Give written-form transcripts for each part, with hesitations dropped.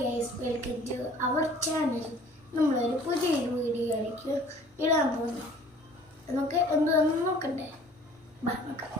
Guys, welcome to our channel. നമ്മളൊരു പുതിയൊരു video ആയിരിക്കും ഇടാൻ പോകുന്നു. നമുക്ക് എന്തുവന്ന് നോക്കണ്ടേ? നോക്കാം.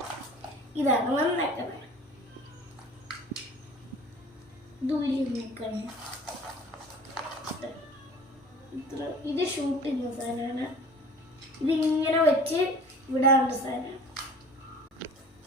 ഇതാണ് വന്നേക്കണേ. ദൂരി നിൽക്കണേ. ഇത് ഷൂട്ട് ചെയ്യുന്ന സാധനമാണ്. ഇതിങ്ങനെ വെച്ച് വിടാനുള്ള സാധനമാണ്.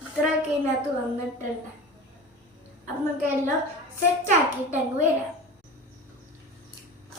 ഇത്രയൊക്കെ ഇതിനകത്ത് വന്നിട്ടുണ്ട്. അപ്പം നമുക്ക് എല്ലാം സെറ്റാക്കിയിട്ട് അങ്ങ് വരാം.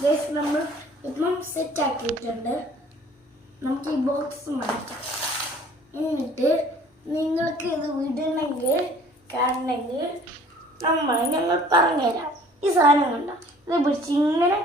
ഗൈസ്, നമ്മൾ ഇപ്പം സെറ്റാക്കിയിട്ടുണ്ട്. നമുക്ക് ഈ ബോക്സ് മാറ്റാം. എന്നിട്ട് നിങ്ങൾക്ക് ഇത് വിടണമെങ്കിൽ കാണണമെങ്കിൽ ഞങ്ങൾ പറഞ്ഞുതരാം. ഈ സാധനം കണ്ട ഇത് പിടിച്ച് ഇങ്ങനെ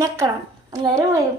ഞെക്കണം, അന്നേരം വരും.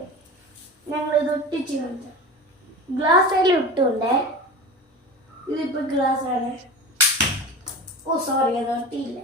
ഞങ്ങളിത് ഒട്ടിച്ച് കാണിച്ച ഗ്ലാസ്സിൽ ഇട്ടുണ്ടേ. ഇതിപ്പോൾ ഗ്ലാസ്സാണ്. ഓ സോറി, അത് ഒട്ടിയില്ല.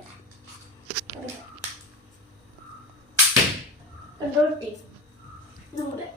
ഒട്ടി ഇതുകൂടെ.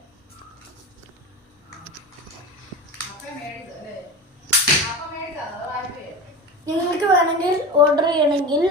നിങ്ങൾക്ക് വേണമെങ്കിൽ ഓർഡർ ചെയ്യണമെങ്കിൽ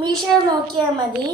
മീഷോ നോക്കിയാൽ മതി.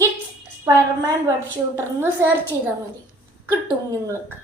കിഡ്സ് സ്പൈഡർമാൻ വെബ് ഷൂട്ടർ എന്ന് സെർച്ച് ചെയ്താൽ മതി, കിട്ടും നിങ്ങൾക്ക്.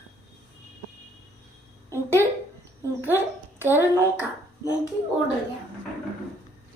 എന്നിട്ട് നിങ്ങൾക്ക് കയറി നോക്കാം, നോക്കി ഓർഡർ ചെയ്യാം.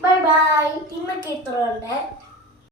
Bye bye. ഇന്നൊക്കെ ഇത്ര ഉണ്ട്.